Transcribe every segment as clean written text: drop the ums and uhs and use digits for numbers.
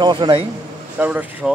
সমস্যা নাই, কার্বোরেটর সহ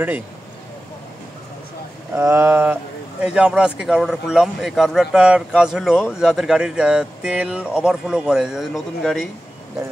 রেডি। এই যে আমরা আজকে কার্বোরেটর খুললাম। এই কার্বোরেটরটার কাজ হলো যাদের গাড়ির তেল ওভারফ্লো করে, নতুন গাড়ি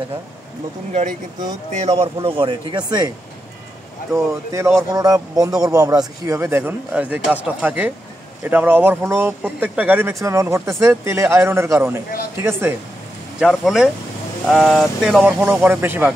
দেখা, নতুন গাড়ি কিন্তু তেল ওভারফ্লো করে, ঠিক আছে। তো তেল ওভারফ্লোটা বন্ধ করবো আমরা আজকে কীভাবে দেখুন। যে কাজটা থাকে এটা আমরা ওভারফ্লো প্রত্যেকটা গাড়ি ম্যাক্সিমাম এখন ঘটতেছে তেলে আয়রনের কারণে, ঠিক আছে, যার ফলে তেল ওভারফ্লো করে বেশিরভাগ।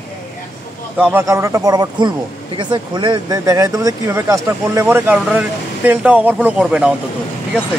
তো আমরা কার্বোরেটরটা বরাবর খুলবো, ঠিক আছে, খুলে দেখাই দেবো যে কীভাবে কাজটা করলে পরে কার্বোরেটরের তেলটা ওভারফ্লো করবে না অন্তত, ঠিক আছে।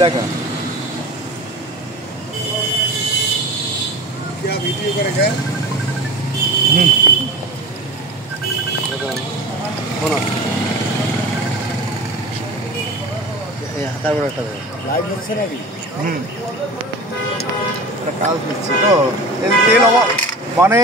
দেখা ভিডিও করে লাইভ হচ্ছে নাকি? কাজ দিচ্ছি তো তেল মানে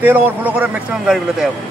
তেল ওভারফ্লো করে ম্যাক্সিমাম গাড়িগুলোতে এখন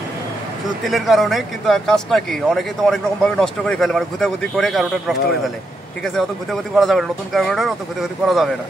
শুধু তেলের কারণে। কিন্তু কাজটা কি অনেকে তো অনেক রকমভাবে নষ্ট করে ফেলে, মানে ঘুতাঘুতি করে কার্বোরেটর নষ্ট করে ফেলে, ঠিক আছে। অত ঘুতাঘুতি করা যাবে না, নতুন কার্বোরেটর অত ঘুতাঘুতি করা যাবে না।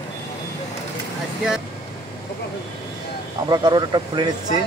আমরা কার্বোরেটরটা খুলে নিচ্ছি,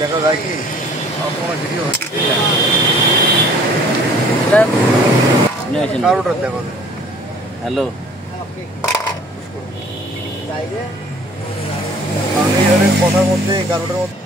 দেখা যায় কি কোনো ভিডিও হচ্ছে কার্বোরেটর দেখো। হ্যালো, কথার মধ্যে কার্বোরেটরের মধ্যে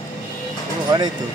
কোনো হয় নাই তো।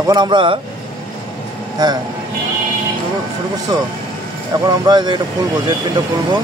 এখন আমরা হ্যাঁ শুরু করছো। এখন আমরা এটা খুলবো, জেট পিনটা খুলবো।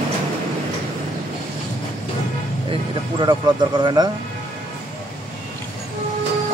এটা পুরোটা খোলার দরকার হয় না,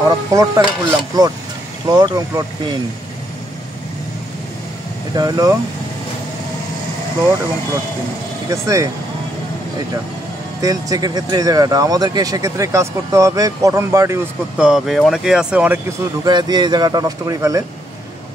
আমরা ফ্লোটটাকে খুললাম। ফ্লোট এবং ফ্লোট পিন, এটা হলো ফ্লোট এবং ফ্লোট পিন, ঠিক আছে। এটা তেল চেকের ক্ষেত্রে এই জায়গাটা আমাদেরকে সেক্ষেত্রে কাজ করতে হবে, কটন বাড ইউজ করতে হবে। অনেকেই আছে অনেক কিছু ঢুকাইয়া দিয়ে এই জায়গাটা নষ্ট করে ফেলে।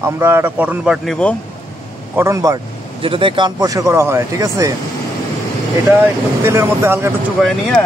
আমরা একটা কটন বাড নিব, কটন বাড যেটা দিয়ে কান পরিষ্কার করা হয়, ঠিক আছে। এটা একটু তেলের মধ্যে হালকা একটু চুবাই নিয়ে,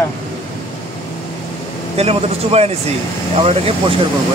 তেলের মধ্যে একটু চুবাই নিছি, আমরা এটাকে পরিষ্কার করবো।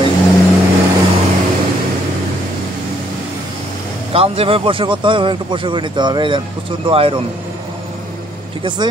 কান যেভাবে পরিষ্কার করতে হবে ওইভাবে একটু পরিষ্কার করে নিতে হবে। প্রচণ্ড আয়রন, ঠিক আছে,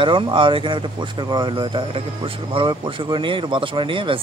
আয়রন। আর এখানে একটা পরিষ্কার করা হলো, এটাকে পরিষ্কার ভালোভাবে পরিষ্কার করে নিয়ে একটু বাতাস মারি নিয়ে ব্যাস,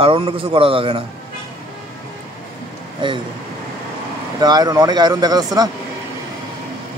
আর অন্য কিছু করা যাবে না। এই এটা আয়রন, অনেক আয়রন দেখা যাচ্ছে না,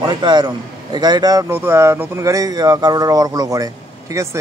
অনেকটা আয়রন। এই গাড়িটা নতুন গাড়ি কার্বোরেটর ওভারফ্লো করে, ঠিক আছে,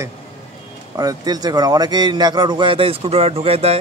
মানে তেল চেক করে না। অনেকেই ন্যাকড়া ঢুকাই দেয়, স্ক্রুড্রাইভার ঢুকাই দেয়,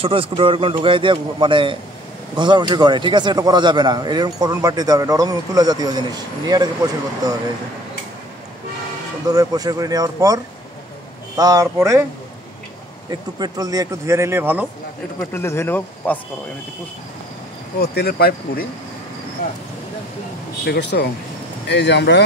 ছোটো স্ক্রুড্রাইভারগুলো ঢুকাই দিয়ে মানে ঘষাঘষি করে, ঠিক আছে, এটা করা যাবে না। এরকম কটন বাট নিতে হবে, নরম তুলা জাতীয় জিনিস নিয়ে এটাকে পরিষ্কার করতে হবে। এই যে সুন্দরভাবে পরিষ্কার করে নেওয়ার পর তারপরে একটু পেট্রোল দিয়ে একটু ধুয়ে নিলে ভালো। একটু পেট্রোল দিয়ে ধুয়ে নেবো, পাস করো এমনিতে। ও তেলের পাইপ করি, ঠিক করছো। এই যে আমরা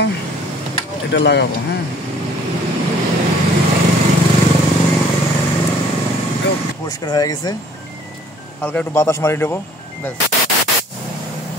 এটা লাগাবো, হ্যাঁ, পরিষ্কার হয়ে গেছে। হালকা একটু বাতাস মারিয়ে দেবো, ব্যাস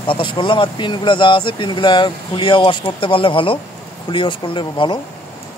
বাতাস করলাম। আর পিনগুলো যা আছে পিনগুলো খুলিয়ে ওয়াশ করতে পারলে ভালো, খুলিয়ে ওয়াশ করলে ভালো।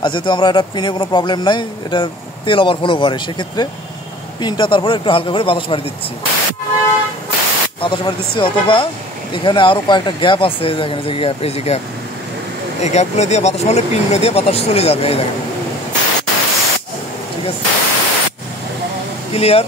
আর যেহেতু আমরা এটা পিনে কোনো প্রবলেম নাই, এটা তেল ওভারফ্লো করে, সেক্ষেত্রে পিনটা তারপরে একটু হালকা করে বাতাস মারি দিচ্ছি, অথবা এখানে আরও কয়েকটা গ্যাপ আছে, এখানে যে গ্যাপ, এই যে গ্যাপ, এই গ্যাপগুলো দিয়ে বাতাস মারলে পিনগুলো দিয়ে বাতাস চলে যাবে। এই দেখেন, ঠিক আছে, ক্লিয়ার।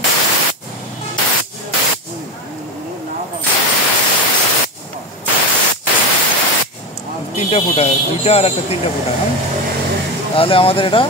তিনটা ফুটা, দুইটা আর একটা তিনটা ফুটা, হ্যাঁ, তাহলে আমাদের এটা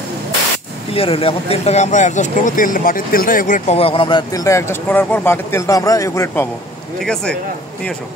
ক্লিয়ার হলো। এখন তেলটাকে আমরা অ্যাডজাস্ট করবো, বাটির তেলটা একুরেট পাবো। এখন আমরা তেলটা অ্যাডজাস্ট করার পর বাটির তেলটা আমরা একুরেট পাবো, ঠিক আছে। নিয়ে এসো,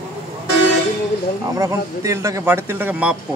আমরা এখন বাটির তেলটাকে মাপবো,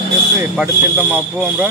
ঠিক আছে, বাটির তেলটা মাপবো আমরা।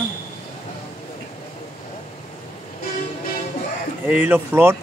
এই হলো ফ্লোট,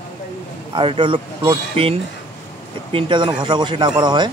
আর এটা হলো ফ্লোট পিন। এই পিনটা যেন ঘষাঘষি না করা হয়।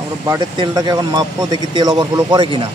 আমরা বাটির তেলটাকে এখন মাপবো, দেখি তেল ওভারফ্লো করে কিনা।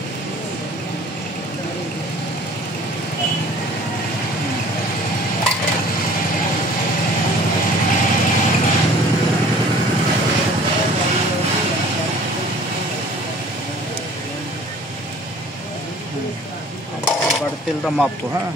বাটির তেলটা মাপবো, হ্যাঁ,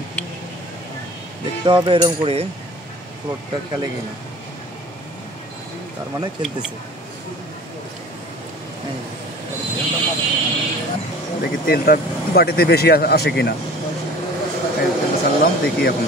দেখতে হবে এরকম করে ফ্লোরটা খেলে কিনা, তার মানে খেলতেছে। দেখি তেলটা বাটিতে বেশি আসে কিনা। তেল ছাড়লাম, দেখি এখন।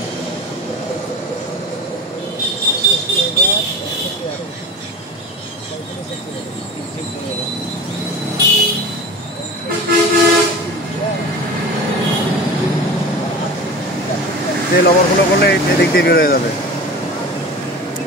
তেল ওভারফ্লো করলে এদিক দিয়ে বের হয়ে যাবে।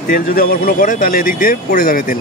তেল যদি ওভারফ্লো করে তাহলে এদিক দিয়ে পড়ে যাবে তেল।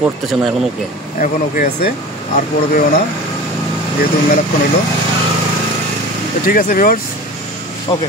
পড়তেছে না এখন, ওকে এখন ওকে আছে, আর পড়বেও না যেহেতু মেলাক্ষণ হলো। তো ঠিক আছে ভিউয়ার্স, ওকে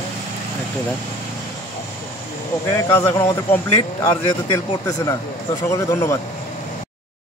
ওকে, কাজ এখন আমাদের কমপ্লিট। আর যেহেতু তেল পড়তেছে না, তো সকলকে ধন্যবাদ।